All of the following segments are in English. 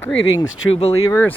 Greetings, true believers.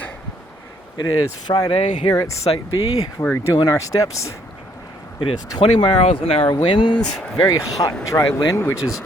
It is Friday here at Site B. We're doing our steps. It is 20 miles an hour winds, very hot, dry wind, which is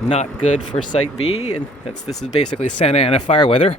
not good for Site B. And this is basically Santa Ana fire weather.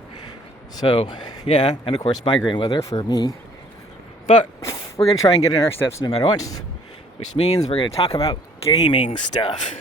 So, yeah, and of course migraine weather for me. But we're going to try and get in our steps no matter what, which means we're going to talk about gaming stuff.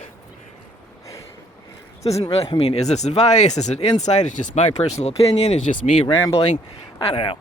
This isn't really, is this advice? Is it insight? It's just my personal opinion. It's just me rambling. I don't know.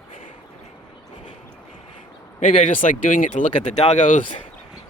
Maybe I just like doing it to look at the doggos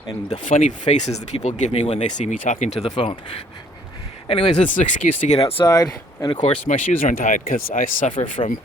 and the funny faces that people give me when they see me talking to the phone. Anyways, it's an excuse to get outside. And of course, my shoes are untied because I suffer from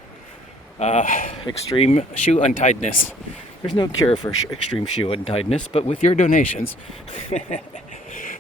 extreme shoe untiedness. There's no cure for extreme shoe untiedness, but with your donations.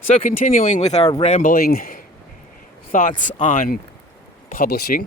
So continuing with our rambling thoughts on publishing.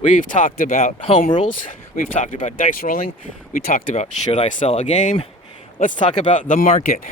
We've talked about home rules. We've talked about dice rolling. We talked about should I sell a game? Let's talk about the market.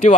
Do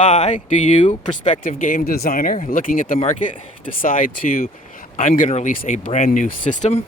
you, prospective game designer, looking at the market, decide I'm going to release a brand new system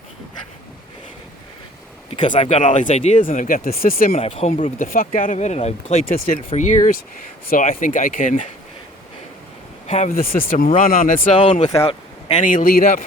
because I've got all these ideas and I've got this system and I've homebrewed the fuck out of it and I've play tested it for years, so I think I can have the system run on its own without any lead up?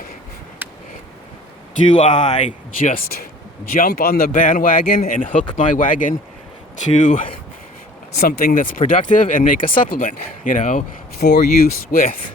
Do I just jump on the bandwagon and hook my wagon to something that's productive and make a supplement, for use with?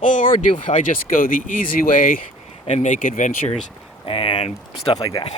Or do I just go the easy way and make adventures and stuff like that?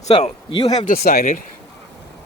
So you have decided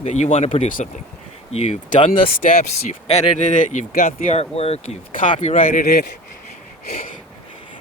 that you want to produce something. You've done the steps, you've edited it, you've got the artwork, you've copyrighted it.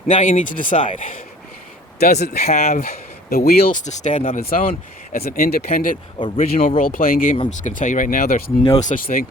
Now you need to decide, does it have the wheels to stand on its own as an independent, original role-playing game? I'm just going to tell you right now, there's no such thing.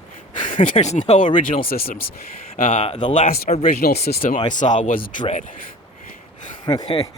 There's no original systems. The last original system I saw was Dread. Okay.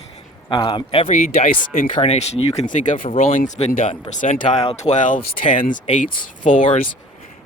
Every dice incarnation you can think of for rolling's been done. Percentile, 12s, 10s, 8s, 4s.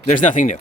There's nothing new.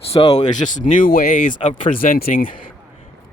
So there's just new ways of presenting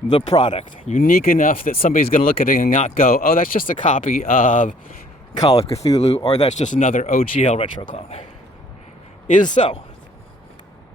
the product. Unique enough that somebody's going to look at it and not go, oh, that's just a copy of Call of Cthulhu, or that's just another OGL retro clone. Is so.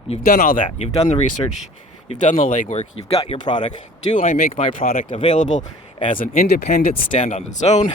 You've done all that. You've done the research. You've done the legwork. You've got your product. Do I make my product available as an independent stand on its own?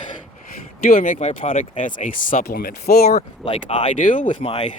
Do I make my product as a supplement for, like I do with my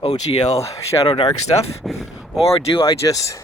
OGL Shadow Dark stuff? Or do I just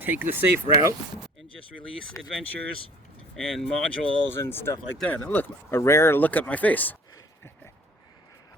take the safe route and just release adventures and modules and stuff like that? Now look, a rare look at my face.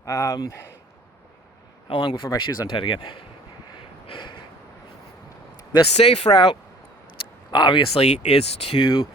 How long before my shoe's untied again? The safe route, obviously, is to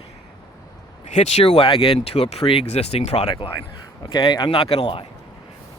hitch your wagon to a pre-existing product line. Okay, I'm not gonna lie.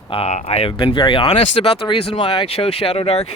I have been very honest about the reason why I chose Shadow Dark.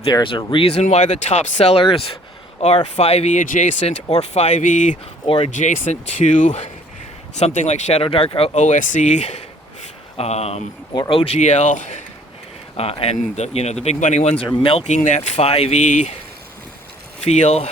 There's a reason why the top sellers are 5e adjacent or 5e or adjacent to something like Shadow Dark OSE or OGL, and the big money ones are milking that 5e feel,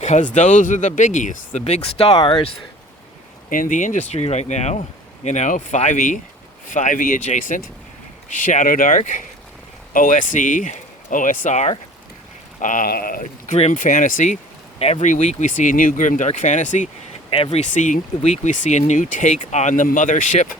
because those are the biggies, the big stars in the industry right now. 5e adjacent, Shadow Dark, OSE, OSR, Grim Fantasy. Every week we see a new Grim Dark Fantasy. Every week we see a new take on the mothership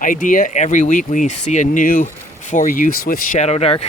idea. Every week we see a new for use with Shadow Dark,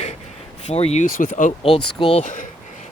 for use with old school,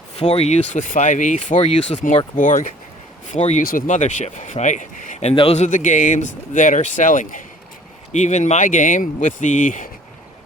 for use with 5e, for use with Morkborg, for use with Mothership, right? And those are the games that are selling. Even my game, with the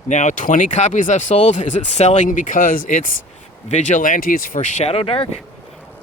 now 20 copies I've sold, is it selling because it's Vigilantes for Shadow Dark?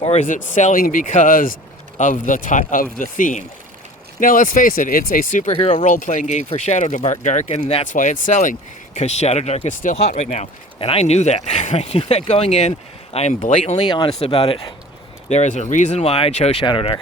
Or is it selling because of the theme? Now, let's face it, it's a superhero role-playing game for Shadow Dark, and that's why it's selling, because Shadow Dark is still hot right now. And I knew that. I knew that going in. I am blatantly honest about it. There is a reason why I chose Shadow Dark.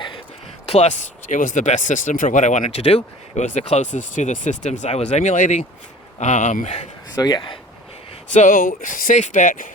Plus, it was the best system for what I wanted to do. It was the closest to the systems I was emulating. So yeah. So, safe bet,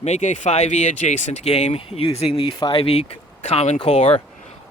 make a 5e adjacent game using the 5e Common Core,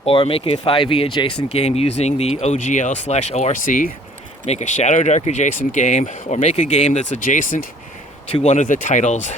or make a 5e adjacent game using the OGL/ORC, make a Shadow Dark adjacent game, or make a game that's adjacent to one of the titles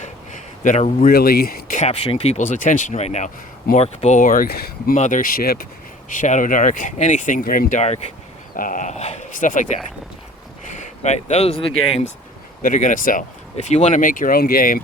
that are really capturing people's attention right now. Morkborg, Mothership, Shadow Dark, anything Grimdark, stuff like that. Right? Those are the games that are going to sell. If you want to make your own game,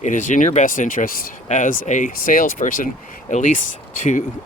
it is in your best interest as a salesperson, at least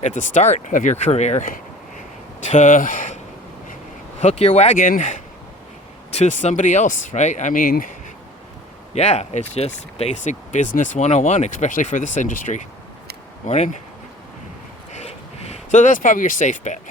at the start of your career, to hook your wagon to somebody else, right? I mean, yeah, it's just basic business 101, especially for this industry. Morning. So that's probably your safe bet.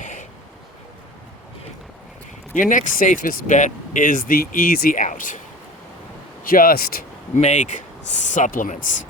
Your next safest bet is the easy out. Just make supplements.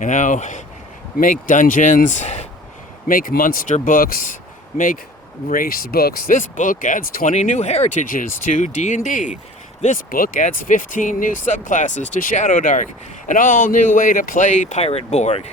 You know, make dungeons, make monster books, make race books. This book adds 20 new heritages to D&D. This book adds 15 new subclasses to Shadow Dark. An all new way to play Pirate Borg.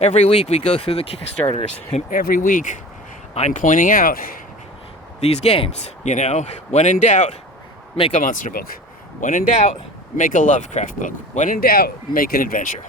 Every week we go through the Kickstarters, and every week I'm pointing out these games. You know, when in doubt, make a monster book. When in doubt, make a Lovecraft book. When in doubt, make an adventure.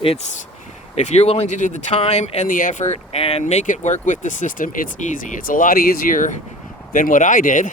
If you're willing to do the time and the effort and make it work with the system, it's easy. It's a lot easier than what I did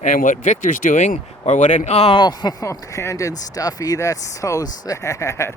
and what Victor's doing, or Panda and Stuffy, that's so sad.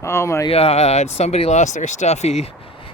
Oh my God, somebody lost their Stuffy.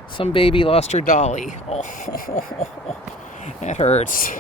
Some baby lost her dolly. Oh, that hurts.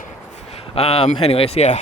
Anyways, yeah.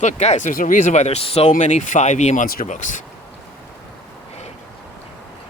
Look, guys, there's a reason why there's so many 5e monster books.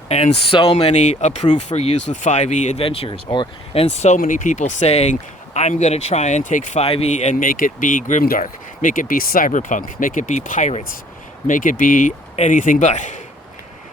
And so many approved for use with 5e adventures. And so many people saying, I'm going to try and take 5e and make it be grimdark. Make it be cyberpunk. Make it be pirates. Make it be anything but.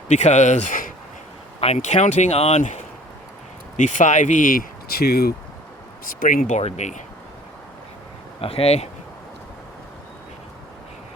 Because I'm counting on the 5e to springboard me. Okay?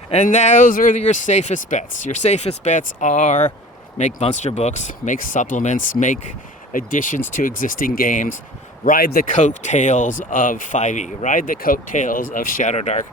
And those are your safest bets. Your safest bets are make monster books, make supplements, make additions to existing games, ride the coattails of 5e, ride the coattails of Shadow Dark,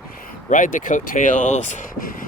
ride the coattails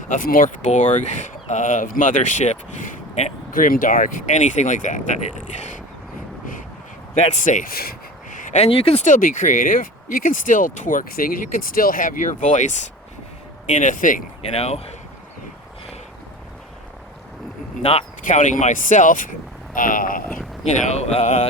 of Morkborg, of Mothership, Grimdark, anything like that. That's safe. And you can still be creative. You can still twerk things. You can still have your voice in a thing, you know? Not counting myself,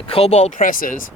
Cobalt Press's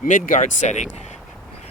Midgard setting,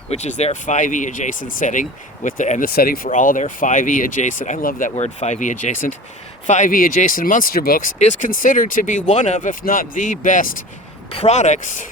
which is their 5e adjacent setting, and the setting for all their 5e adjacent, I love that word, 5e adjacent. 5e adjacent monster books is considered to be one of, if not the best products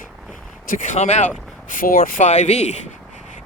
to come out for 5e.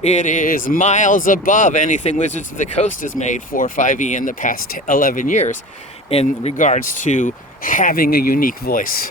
It is miles above anything Wizards of the Coast has made for 5e in the past 11 years in regards to having a unique voice.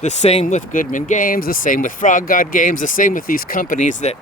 The same with Goodman Games, the same with Frog God Games, the same with these companies that,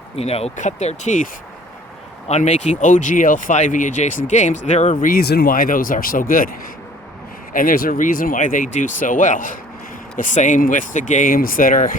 cut their teeth on making OGL 5e adjacent games. There's a reason why those are so good. And there's a reason why they do so well. The same with the games that are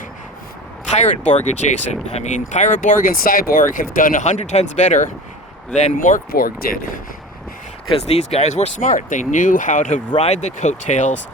Pirate Borg adjacent. I mean, Pirate Borg and Cyborg have done 100 times better than Morkborg did. Because these guys were smart. They knew how to ride the coattails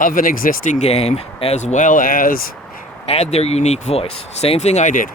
of an existing game as well as add their unique voice. Same thing I did.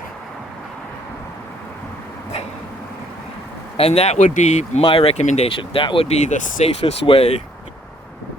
And that would be my recommendation. That would be the safest way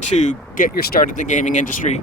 to get your start in the gaming industry,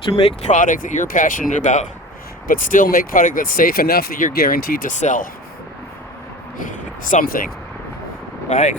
to make product that you're passionate about, but still make product that's safe enough that you're guaranteed to sell something, right?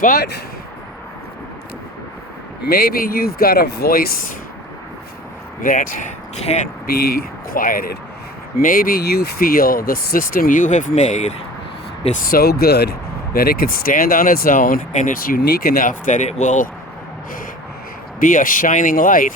But maybe you've got a voice that can't be quieted. Maybe you feel the system you have made is so good that it could stand on its own, and it's unique enough that it will be a shining light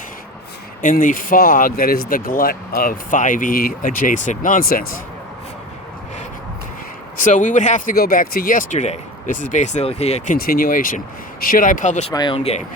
in the fog that is the glut of 5e adjacent nonsense. So we would have to go back to yesterday. This is basically a continuation. Should I publish my own game?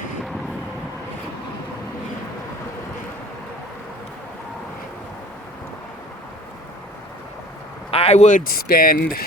I would spend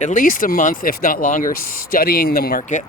at least a month, if not longer, studying the market,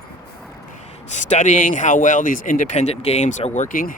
studying how well these independent games are working,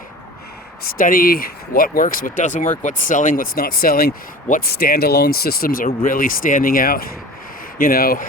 study what works, what doesn't work, what's selling, what's not selling, what standalone systems are really standing out. You know,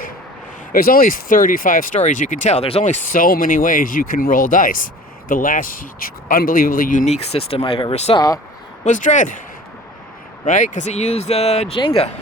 there's only 35 stories you can tell. There's only so many ways you can roll dice. The last unbelievably unique system I've ever saw was Dread, right? Because it used Jenga.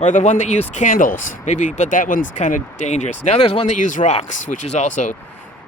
Or the one that used candles, maybe, but that one's kind of dangerous. Now there's one that used rocks, which is also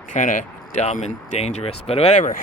kind of dumb and dangerous, but whatever.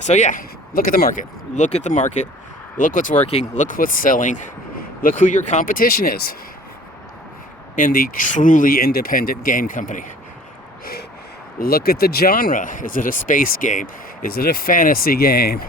So yeah, look at the market. Look at the market. Look what's working. Look what's selling. Look who your competition is in the truly independent game company. Look at the genre. Is it a space game? Is it a fantasy game?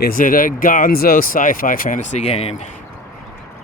Is it a gonzo sci-fi fantasy game?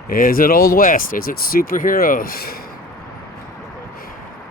Is it Old West? Is it superheroes?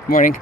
Morning.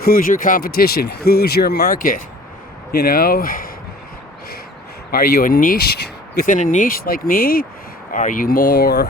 Who's your competition? Who's your market? You know? Are you a niche within a niche like me? Are you more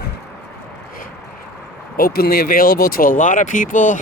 openly available to a lot of people?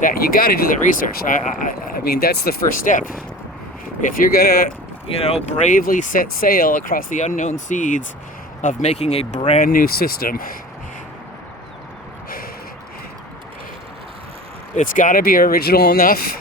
That you got to do that research. I mean, that's the first step. If you're gonna, bravely set sail across the unknown seas of making a brand new system, it's got to be original enough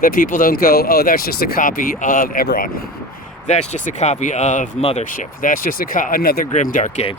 that people don't go, oh, that's just a copy of Eberron. That's just a copy of Mothership. That's just another Grimdark game.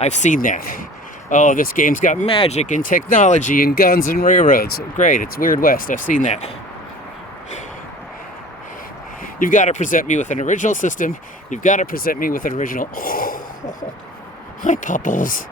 I've seen that. Oh, this game's got magic and technology and guns and railroads. Great, it's Weird West. I've seen that. You've got to present me with an original system. You've got to present me with an original... Hi, Pupples.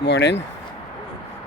Morning.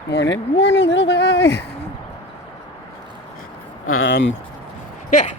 Morning. Morning, little guy. Yeah.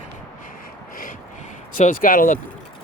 So it's got to look...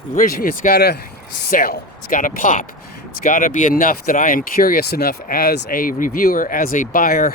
It's got to sell. It's got to pop. It's got to be enough that I am curious enough as a reviewer, as a buyer,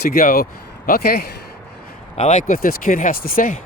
to go, okay, I like what this kid has to say.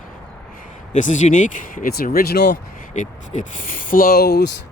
This is unique. It's original. It flows.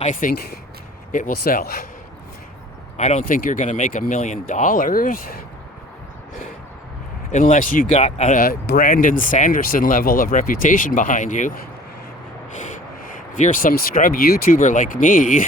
I think it will sell. I don't think you're going to make $1 million unless you've got a Brandon Sanderson level of reputation behind you. If you're some scrub YouTuber like me,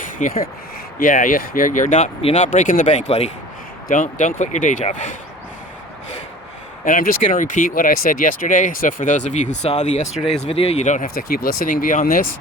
you're not breaking the bank, buddy. Don't quit your day job. And I'm just going to repeat what I said yesterday. So for those of you who saw yesterday's video, you don't have to keep listening beyond this.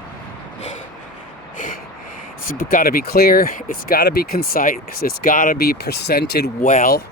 It's got to be clear. It's got to be concise. It's got to be presented well.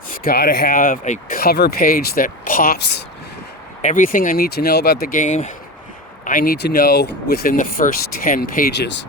It's got to have a cover page that pops everything I need to know about the game. I need to know within the first 10 pages.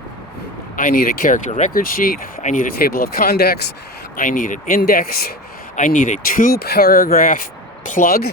I need a character record sheet. I need a table of contents. I need an index. I need a 2-paragraph plug,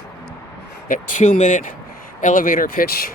that 2-minute elevator pitch,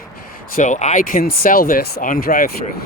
so I can sell this on drive-thru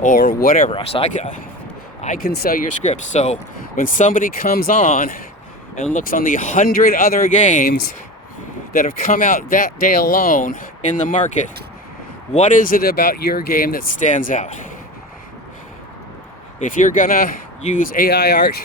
or whatever. So I can sell your script. So when somebody comes on and looks on the 100 other games that have come out that day alone in the market, what is it about your game that stands out? If you're gonna use AI art,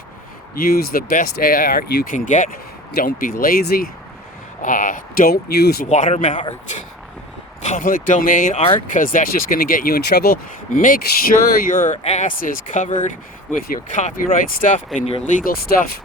use the best AI art you can get. Don't be lazy. Don't use watermarked public domain art, because that's just gonna get you in trouble. Make sure your ass is covered with your copyright stuff and your legal stuff.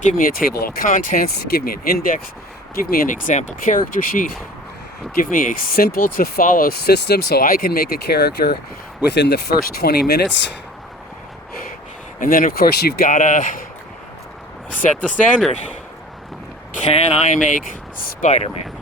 Give me a table of contents, give me an index, give me an example character sheet. Give me a simple to follow system so I can make a character within the first 20 minutes. And then of course you've got to set the standard. Can I make Spider-Man?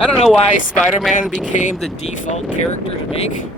I don't know why Spider-Man became the default character to make.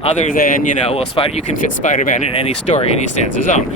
Other than, you can fit Spider-Man in any story and he stands his own.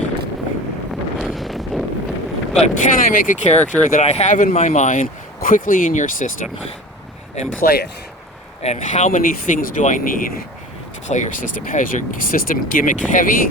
But can I make a character that I have in my mind quickly in your system and play it? And how many things do I need to play your system? Has your system gimmick heavy,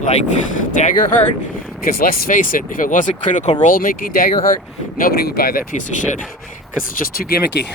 like Daggerheart? Because let's face it, if it wasn't Critical Role making Daggerheart, nobody would buy that piece of shit, because it's just too gimmicky.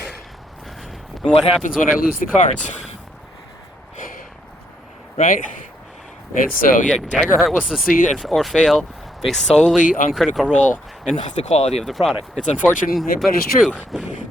And what happens when I lose the cards? Right? And so, yeah, Daggerheart will succeed or fail based solely on Critical Role and not the quality of the product. It's unfortunate, but it's true.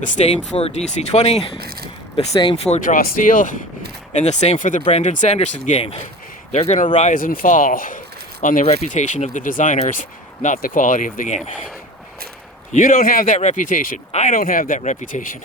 The same for DC-20, the same for Draw Steel, and the same for the Brandon Sanderson game. They're going to rise and fall on the reputation of the designers, not the quality of the game. You don't have that reputation. I don't have that reputation.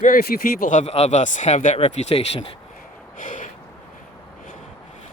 Very few people of us have that reputation.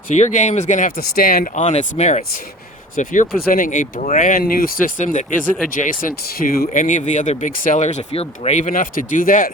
So your game is going to have to stand on its merits. So if you're presenting a brand new system that isn't adjacent to any of the other big sellers, if you're brave enough to do that,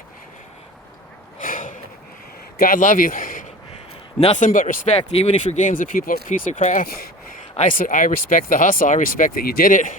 God love you. Nothing but respect. Even if your game's a piece of crap, I respect the hustle. I respect that you did it.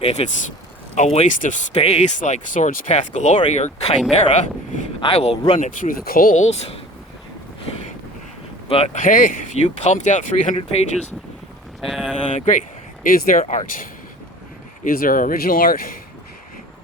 If it's a waste of space like Swords Path Glory or Chimera, I will run it through the coals. But hey, if you pumped out 300 pages, great. Is there art? Is there original art?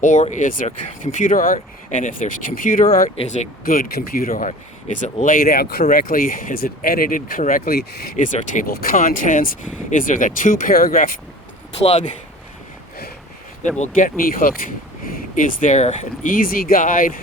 Or is there computer art? And if there's computer art, is it good computer art? Is it laid out correctly? Is it edited correctly? Is there a table of contents? Is there that 2-paragraph plug that will get me hooked? Is there an easy guide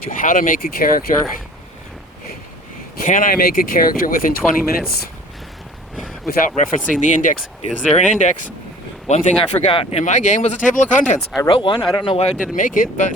to how to make a character? Can I make a character within 20 minutes without referencing the index? Is there an index? One thing I forgot in my game was a table of contents. I wrote one. I don't know why I didn't make it, but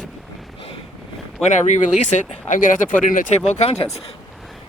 when I re-release it, I'm gonna have to put in a table of contents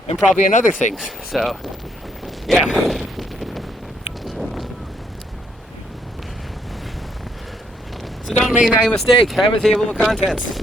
and probably in other things. So, yeah. So don't make that mistake. Have a table of contents.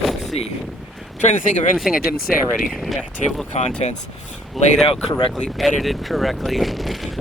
Let's see. I'm trying to think of anything I didn't say already. Yeah, table of contents, laid out correctly, edited correctly.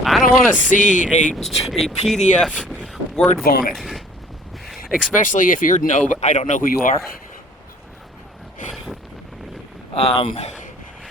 I don't want to see a PDF word vomit. Especially if you're I don't know who you are.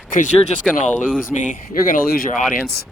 Because you're just gonna lose me. You're gonna lose your audience.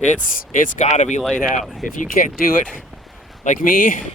It's gotta be laid out. If you can't do it like me,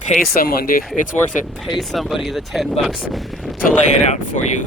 pay someone, dude. It's worth it. Pay somebody the $10 to lay it out for you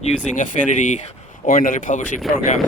using Affinity or another publishing program.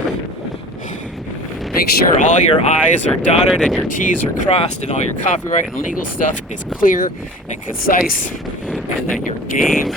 Make sure all your I's are dotted and your T's are crossed and all your copyright and legal stuff is clear and concise, and that your game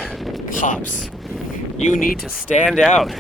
pops. You need to stand out,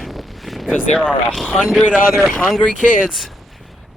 because there are 100 other hungry kids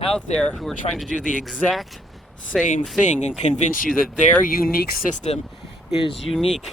out there who are trying to do the exact same thing and convince you that their unique system is unique.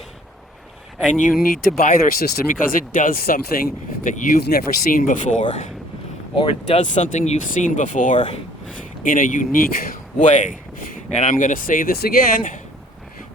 And you need to buy their system because it does something that you've never seen before. Or it does something you've seen before in a unique way. And I'm going to say this again.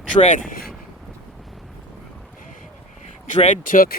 Dread. Dread took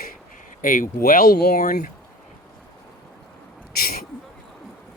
a well-worn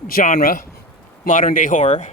genre, modern day horror,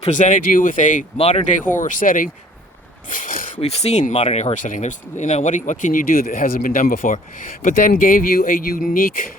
presented you with a modern day horror setting. We've seen modern day horror setting. There's, what can you do that hasn't been done before? But then gave you a unique,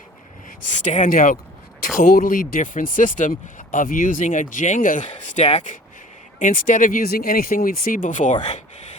standout, totally different system of using a Jenga stack instead of using anything we'd see before.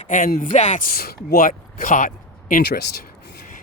And that's what caught interest.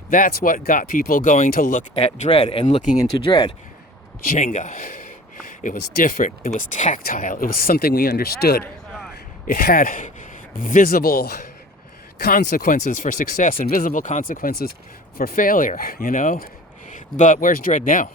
That's what got people going to look at Dread and looking into Dread. Jenga. It was different. It was tactile. It was something we understood. It had visible consequences for success and visible consequences for failure, But where's Dread now?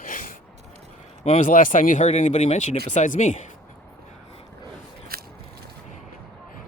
When was the last time you heard anybody mention it besides me?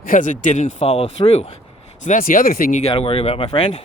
Because it didn't follow through. So that's the other thing you got to worry about, my friend.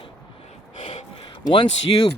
Once you've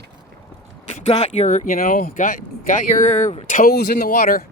got your, got your toes in the water.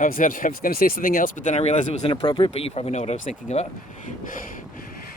I was going to say something else, but then I realized it was inappropriate, but you probably know what I was thinking about.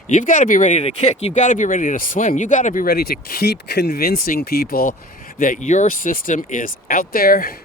You've got to be ready to kick. You've got to be ready to swim. You've got to be ready to keep convincing people that your system is out there,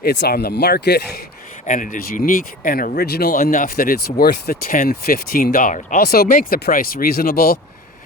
it's on the market, and it is unique and original enough that it's worth the $10, $15. Also, make the price reasonable.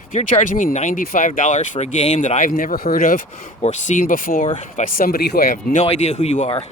If you're charging me $95 for a game that I've never heard of or seen before by somebody who I have no idea who you are,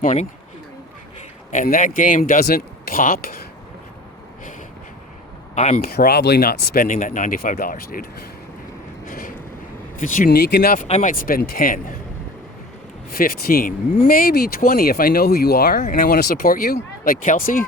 morning, and that game doesn't pop, I'm probably not spending that $95, dude. If it's unique enough, I might spend 10, 15, maybe 20 if I know who you are and I want to support you, like Kelsey.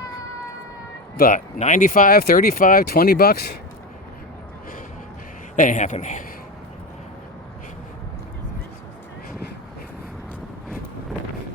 But 95, 35, 20 bucks, that ain't happening.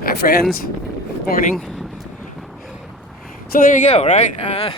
Hi, friends. Morning. So there you go, right? I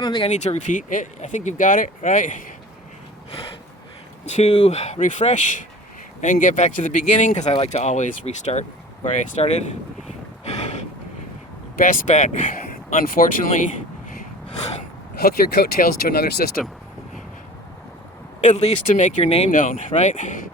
don't think I need to repeat it. I think you've got it, right? To refresh and get back to the beginning, because I like to always restart where I started. Best bet, unfortunately, hook your coattails to another system. At least to make your name known, right?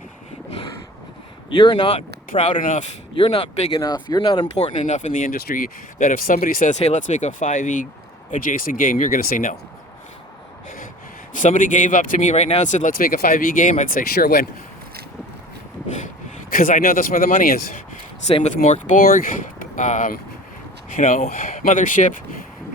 You're not proud enough, you're not big enough, you're not important enough in the industry that if somebody says, hey, let's make a 5e adjacent game, you're going to say no. If somebody gave up to me right now and said, let's make a 5e game, I'd say, sure, when? Because I know that's where the money is. Same with Mork Borg, Mothership,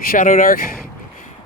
Shadow Dark.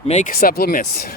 Make supplements,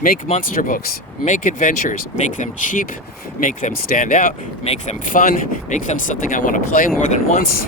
make monster books, make adventures, make them cheap, make them stand out, make them fun, make them something I want to play more than once,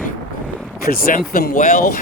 present them well,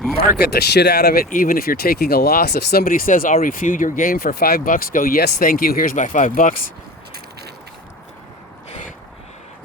market the shit out of it, even if you're taking a loss. If somebody says, I'll review your game for $5, go, yes, thank you, here's my $5.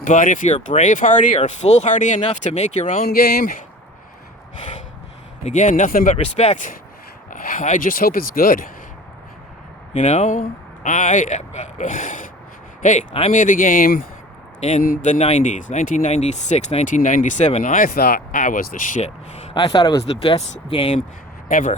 But if you're brave-hardy or foolhardy enough to make your own game, again, nothing but respect. I just hope it's good. I made a game in the 90s, 1996, 1997, and I thought I was the shit. I thought it was the best game ever.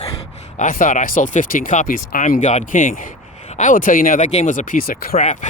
I thought I sold 15 copies. I'm God King. I will tell you now, that game was a piece of crap.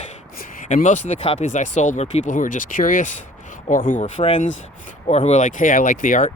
And most of the copies I sold were people who were just curious, or who were friends, or who were like, hey, I like the art.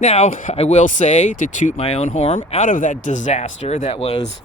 Now, I will say, to toot my own horn, out of that disaster that was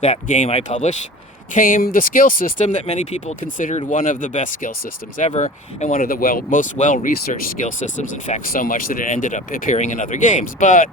that game I published, came the skill system that many people considered one of the best skill systems ever, and one of the most well-researched skill systems, in fact, so much that it ended up appearing in other games. But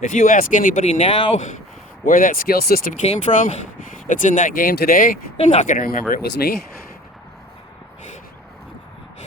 if you ask anybody now where that skill system came from that's in that game today, they're not going to remember it was me.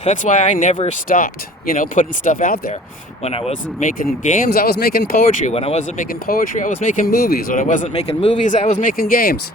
That's why I never stopped, putting stuff out there. When I wasn't making games, I was making poetry. When I wasn't making poetry, I was making movies. When I wasn't making movies, I was making games.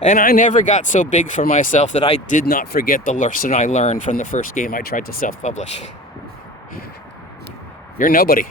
And I never got so big for myself that I did not forget the lesson I learned from the first game I tried to self-publish. You're nobody.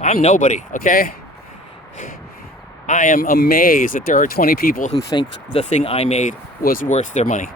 I'm nobody, okay? I am amazed that there are 20 people who think the thing I made was worth their money.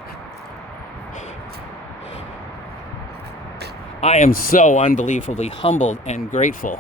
I am so unbelievably humbled and grateful.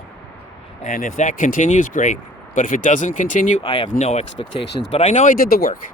And if that continues, great. But if it doesn't continue, I have no expectations. But I know I did the work.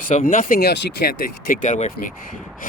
So if nothing else, you can't take that away from me.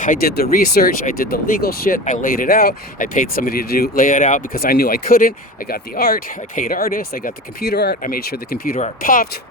I did the research. I did the legal shit. I laid it out. I paid somebody to lay it out because I knew I couldn't. I got the art. I paid artists. I got the computer art. I made sure the computer art popped.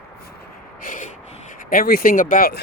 Everything about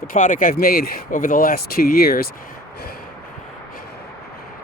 the product I've made over the last 2 years,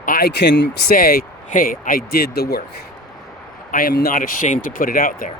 I can say, hey, I did the work. I am not ashamed to put it out there.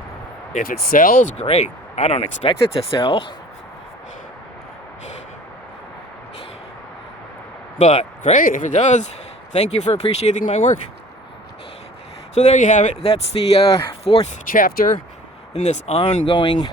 If it sells, great. I don't expect it to sell. But great, if it does, thank you for appreciating my work. So there you have it. That's the fourth chapter in this ongoing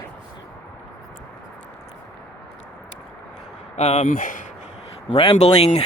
rambling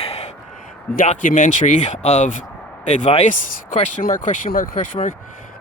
documentary of advice, question mark,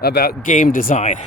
about game design.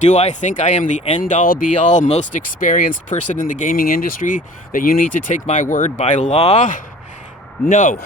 Do I think I am the end-all, be-all, most experienced person in the gaming industry that you need to take my word by law? No.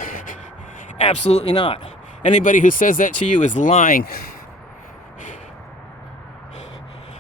Absolutely not. Anybody who says that to you is lying.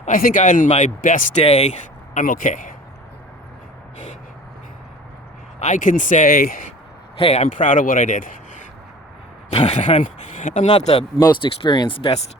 I think on my best day, I'm okay. I can say, hey, I'm proud of what I did. But I'm not the most experienced, best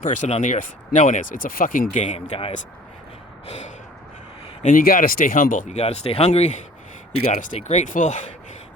person on the earth. No one is. It's a fucking game, guys. And you gotta stay humble. You gotta stay hungry. You gotta stay grateful.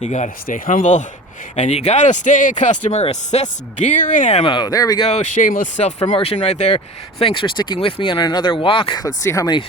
You gotta stay humble. And you gotta stay a customer. Assess gear and ammo. There we go. Shameless self-promotion right there. Thanks for sticking with me on another walk. Let's see how many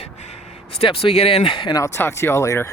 steps we get in, and I'll talk to you all later.